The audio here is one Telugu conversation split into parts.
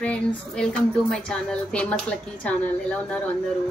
Friends, welcome to my channel famous lucky channel. ఎలా ఉన్నారు అందరూ?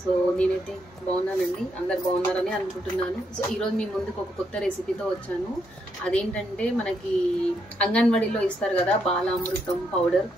సో నేనైతే బాగున్నానండి, అందరు బాగున్నారని అనుకుంటున్నాను. సో ఈరోజు మీ ముందుకు ఒక కొత్త రెసిపీతో వచ్చాను. అదేంటంటే మనకి అంగన్వాడీలో ఇస్తారు కదా బాలామృతం పౌడర్.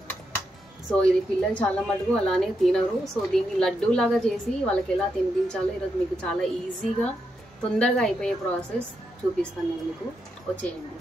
సో ఇది పిల్లలు చాలా మటుకు అలానే తినరు. సో దీన్ని లడ్డూ లాగా చేసి వాళ్ళకి ఎలా తినిపించాలో ఈరోజు మీకు చాలా ఈజీగా తొందరగా అయిపోయే ప్రాసెస్ చూపిస్తాను నేను మీకు. వచ్చేయండి.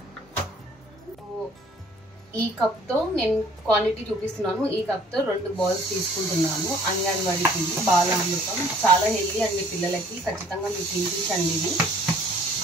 ఈ కప్తో నేను క్వాంటిటీ చూపిస్తున్నాను. ఈ కప్తో 2 బౌల్స్ తీసుకుంటున్నాను. అంగన్వాడీకి బాలామృతం చాలా హెల్దీ అండి, పిల్లలకి ఖచ్చితంగా మీరు తినిపించండి. ఇది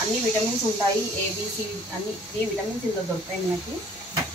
అన్ని విటమిన్స్ ఉంటాయి, ఏబిసి అన్ని 3 విటమిన్స్ ఇందులో దొరుకుతాయి మనకి.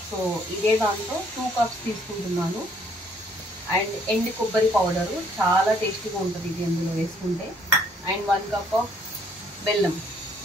సో ఇదే దాంట్లో 2 కప్స్ తీసుకుంటున్నాను. అండ్ ఎండు కొబ్బరి పౌడరు చాలా టేస్టీగా ఉంటుంది ఇది అందులో వేసుకుంటే. అండ్ 1 కప్ ఆఫ్ బెల్లం,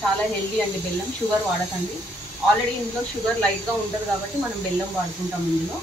చాలా హెల్దీ అండి బెల్లం. షుగర్ వాడకండి, ఆల్రెడీ ఇందులో షుగర్ లైట్గా ఉంటుంది కాబట్టి మనం బెల్లం వాడుకుంటాం ఇందులో.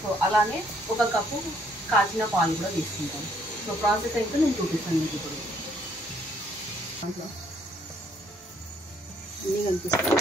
సో అలానే 1 కప్పు కాచిన పాలు కూడా తీసుకుంటాం. సో ప్రాసెస్ అయితే నేను చూపిస్తాను మీకు ఇప్పుడు. అన్నీ కనిపిస్తాయి.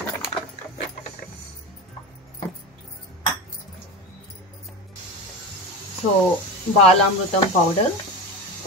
సో బాలామృతం పౌడర్,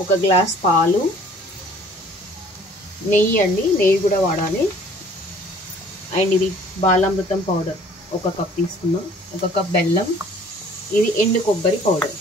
1 గ్లాస్ పాలు, నెయ్యి అండి, నెయ్యి కూడా వాడాలి. అండ్ ఇది బాలామృతం పౌడర్ 1 కప్ తీసుకున్నాం, 1 కప్ బెల్లం, ఇది ఎండు కొబ్బరి పౌడర్.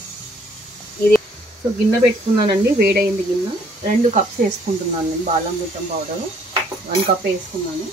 ఇది సో గిన్నె పెట్టుకున్నానండి, వేడైంది గిన్నె. 2 కప్స్ వేసుకుంటున్నాను నేను బాలామృతం పౌడరు. 1 కప్ వేసుకున్నాను.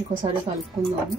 ఇంకోసారి కలుపుకుందాము.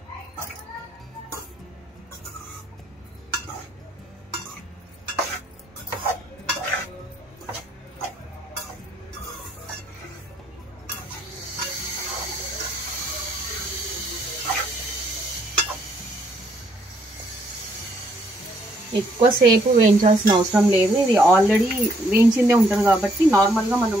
ఎక్కువసేపు వేయించాల్సిన అవసరం లేదు, ఇది ఆల్రెడీ వేయించిందే ఉంటుంది కాబట్టి నార్మల్గా మనం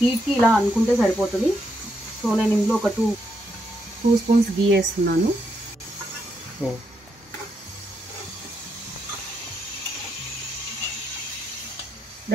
హీట్కి ఇలా అనుకుంటే సరిపోతుంది. సో నేను ఇందులో ఒక 2 స్పూన్స్ గీ వేస్తున్నాను.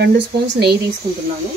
2 స్పూన్స్ నెయ్యి తీసుకుంటున్నాను.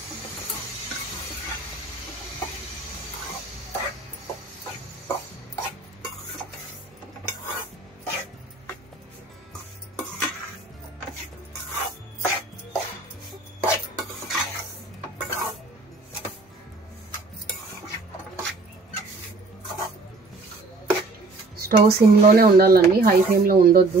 స్టవ్ సిమ్లోనే ఉండాలండి, హై ఫ్లేమ్లో ఉండొద్దు.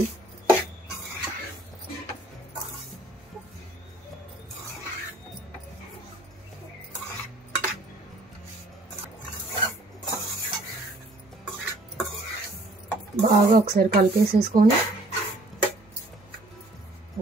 బాగా ఒకసారి కలిపేసేసుకొని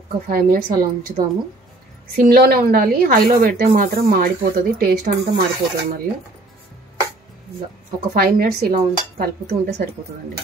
ఒక 5 మినిట్స్ అలా ఉంచుతాము. సిమ్లోనే ఉండాలి, హైలో పెడితే మాత్రం మాడిపోతుంది, టేస్ట్ అంతా మారిపోతుంది. మళ్ళీ ఒక 5 మినిట్స్ ఇలా కలుపుతూ ఉంటే సరిపోతుందండి.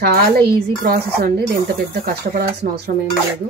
చాలా ఈజీ ప్రాసెస్ అండి, ఇది ఎంత పెద్ద కష్టపడాల్సిన అవసరం ఏం లేదు.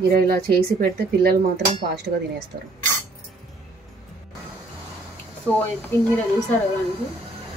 మీరు ఇలా చేసి పెడితే పిల్లలు మాత్రం ఫాస్ట్గా తినేస్తారు. సో దీని మీద చూసారు కదండి,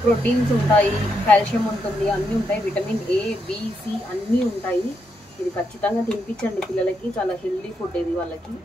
ప్రోటీన్స్ ఉంటాయి, కాల్షియం ఉంటుంది, అన్నీ ఉంటాయి, విటమిన్ ఏ, బి, సి అన్నీ ఉంటాయి. ఇది ఖచ్చితంగా తినిపించండి పిల్లలకి, చాలా హెల్దీ ఫుడ్ ఇది వాళ్ళకి.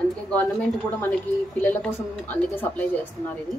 అందుకే గవర్నమెంట్ కూడా మనకి పిల్లల కోసం అందుకే సప్లై చేస్తున్నారు. ఇది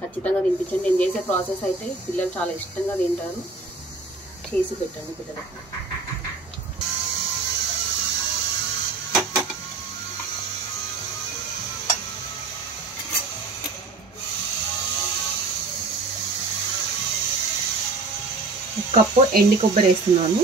ఖచ్చితంగా తినిపించండి. నేను చేసే ప్రాసెస్ అయితే పిల్లలు చాలా ఇష్టంగా తింటారు. చేసి పెట్టండి పిల్లలకి. ఒక కప్పు ఎండు కొబ్బరి వేస్తున్నాను.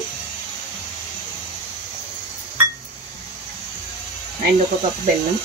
అండ్ 1 కప్పు బెల్లం,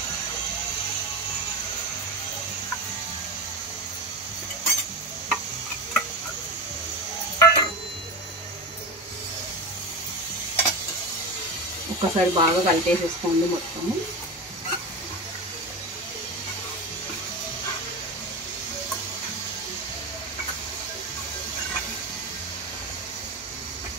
ఒక్కసారి బాగా కలిపేసేసుకోండి మొత్తము.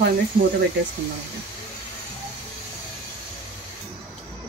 5 minutes మూత పెట్టేసుకుందాం.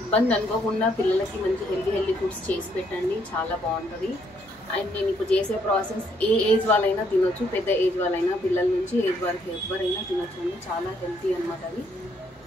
ఇబ్బంది అనుకోకుండా పిల్లలకి మంచి హెల్దీ ఫుడ్స్ చేసి పెట్టండి, చాలా బాగుంటుంది. అండ్ నేను ఇప్పుడు చేసే ప్రాసెస్ ఏ ఏజ్ వాళ్ళైనా తినొచ్చు, పెద్ద ఏజ్ వాళ్ళైనా, పిల్లల నుంచి ఏజ్ వరకు ఎవరైనా తినొచ్చు అండి. చాలా హెల్తీ అనమాట. అది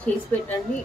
చేసి పెట్టండి.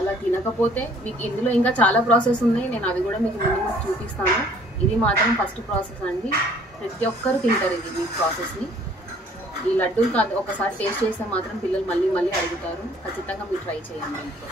అలా తినకపోతే మీకు ఇందులో ఇంకా చాలా ప్రాసెస్ ఉన్నాయి, నేను అవి కూడా మీకు ముందు చూపిస్తాను. ఇది మాత్రం ఫస్ట్ ప్రాసెస్ అండి. ప్రతి ఒక్కరు తింటారు ఇది ఈ ప్రాసెస్ని. ఈ లడ్డూలు కాదు, ఒకసారి టేస్ట్ చేస్తే మాత్రం పిల్లలు మళ్ళీ మళ్ళీ అడుగుతారు. ఖచ్చితంగా మీరు ట్రై చేయండి ఇంట్లో.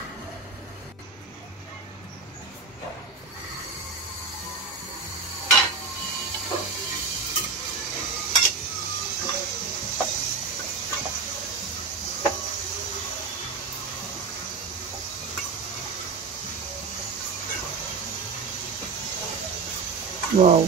వావ్,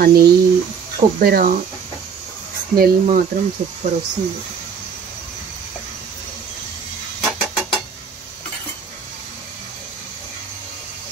ఆ నెయ్యి కొబ్బరి స్మెల్ మాత్రం సూపర్ వస్తుంది.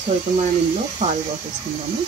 సో ఇప్పుడు మనం ఇందులో పాలు పోసేసుకుందాము.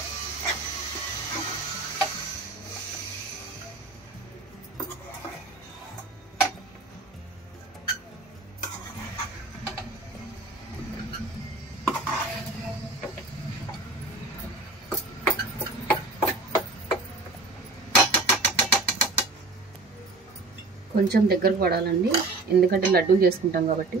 కొంచెం దగ్గరకు పడాలండి, ఎందుకంటే లడ్డూలు చేసుకుంటాం కాబట్టి.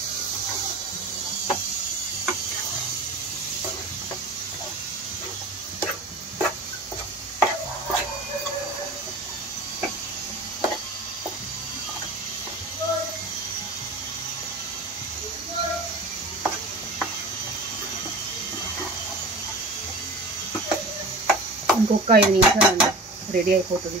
ఇంకొక 5 నిమిషాలు అండి, రెడీ అయిపోతుంది.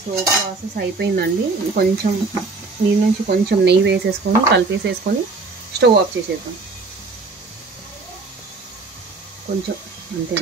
సో ప్రాసెస్ అయిపోయిందండి. కొంచెం దీని నుంచి కొంచెం నెయ్యి వేసేసుకొని కలిపేసేసుకొని స్టవ్ ఆఫ్ చేసేద్దాం. కొంచెం అంతే.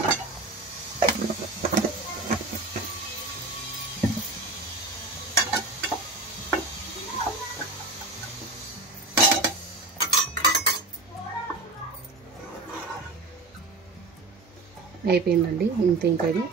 అయిపోయిందండి, ఇంతే. ఇంకా ఇది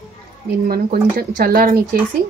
దీన్ని మనం కొంచెం చల్లారనిచ్చేసి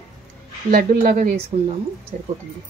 లడ్డూల్లాగా చేసుకుందాము, సరిపోతుంది.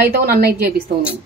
అయితే నన్నైతే చేపిస్తాను నేను.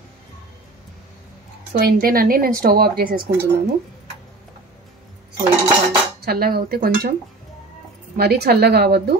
సో ఇంతేనండి, నేను స్టవ్ ఆఫ్ చేసేసుకుంటున్నాను. సో ఇది చల్లగా అవుతే, కొంచెం మరీ చల్లగా అవ్వద్దు,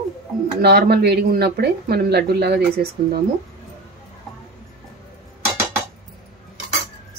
నార్మల్ వేడిగా ఉన్నప్పుడే మనం లడ్డూల్లాగా చేసేసుకుందాము.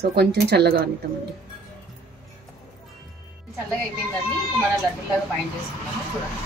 సో కొంచెం చల్లగా అనిద్దామండి. చల్లగా అయిపోయిందండి, ఇప్పుడు మనం లడ్డూల్లాగా బైండ్ చేసుకుందాము. చూడండి,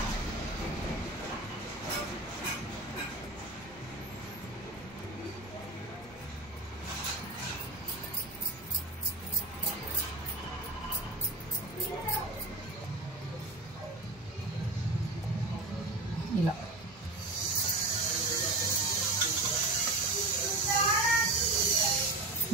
ఇలా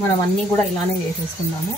మనం అన్నీ కూడా ఇలానే చేసేసుకుందాము.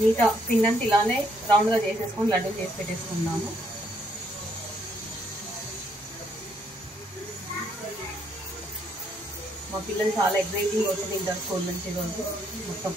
నీట్గా పిండంతా ఇలానే రౌండ్గా చేసేసుకొని లడ్డూలు చేసి పెట్టేసుకున్నాము. మా పిల్లలు చాలా ఎగ్జైటింగ్ వచ్చి తింటారు స్కూల్ నుంచి రోజు మొత్తం.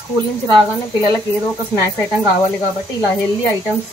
స్కూల్ నుంచి రాగానే పిల్లలకి ఏదో ఒక స్నాక్స్ ఐటమ్ కావాలి కాబట్టి ఇలా హెల్దీ ఐటమ్స్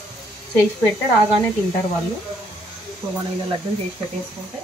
చేసి పెడితే రాగానే తింటారు వాళ్ళు. సో మనం ఇలా లడ్డూలు చేసి పెట్టేసుకుంటే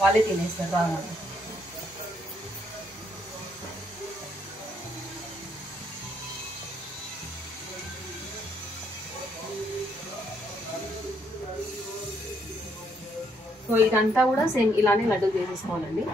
వాళ్ళే తినేస్తారు రాగానే. సో ఇదంతా కూడా సేమ్ ఇలానే లడ్డూలు చేసేసుకోవాలండి.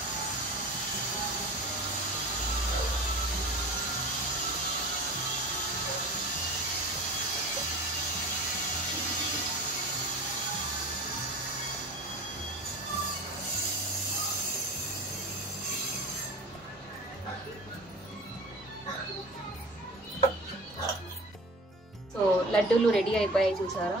సో లడ్డూలు రెడీ అయిపోయాయి చూసారా,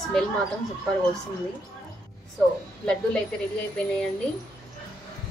స్మెల్ మాత్రం సూపర్గా వస్తుంది. సో లడ్డూలు అయితే రెడీ అయిపోయినాయండి,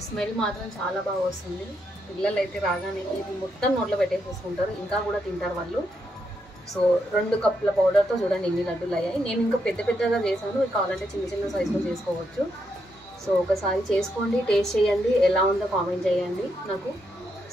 స్మెల్ మాత్రం చాలా బాగా వస్తుంది. పిల్లలు అయితే రాగానే ఇది మొత్తం నోట్లో పెట్టేసేసుకుంటారు, ఇంకా కూడా తింటారు వాళ్ళు. సో 2 కప్పుల పౌడర్తో చూడండి ఇన్ని లడ్డూలు అయ్యాయి. నేను ఇంకా పెద్ద పెద్దగా చేశాను, కావాలంటే చిన్న చిన్న సైజులో చేసుకోవచ్చు. సో ఒకసారి చేసుకోండి, టేస్ట్ చేయండి, ఎలా ఉందో కామెంట్ చేయండి నాకు.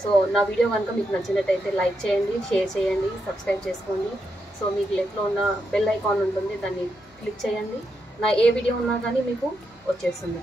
సో నా వీడియో కనుక మీకు నచ్చినట్టయితే లైక్ చేయండి, షేర్ చేయండి, సబ్స్క్రైబ్ చేసుకోండి. సో మీకు లెఫ్ట్లో ఉన్న బెల్ ఐకాన్ ఉంటుంది, దాన్ని క్లిక్ చేయండి. నా ఏ వీడియో ఉన్నా కానీ మీకు వచ్చేస్తుంది.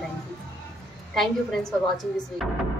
Thank you friends for watching this video.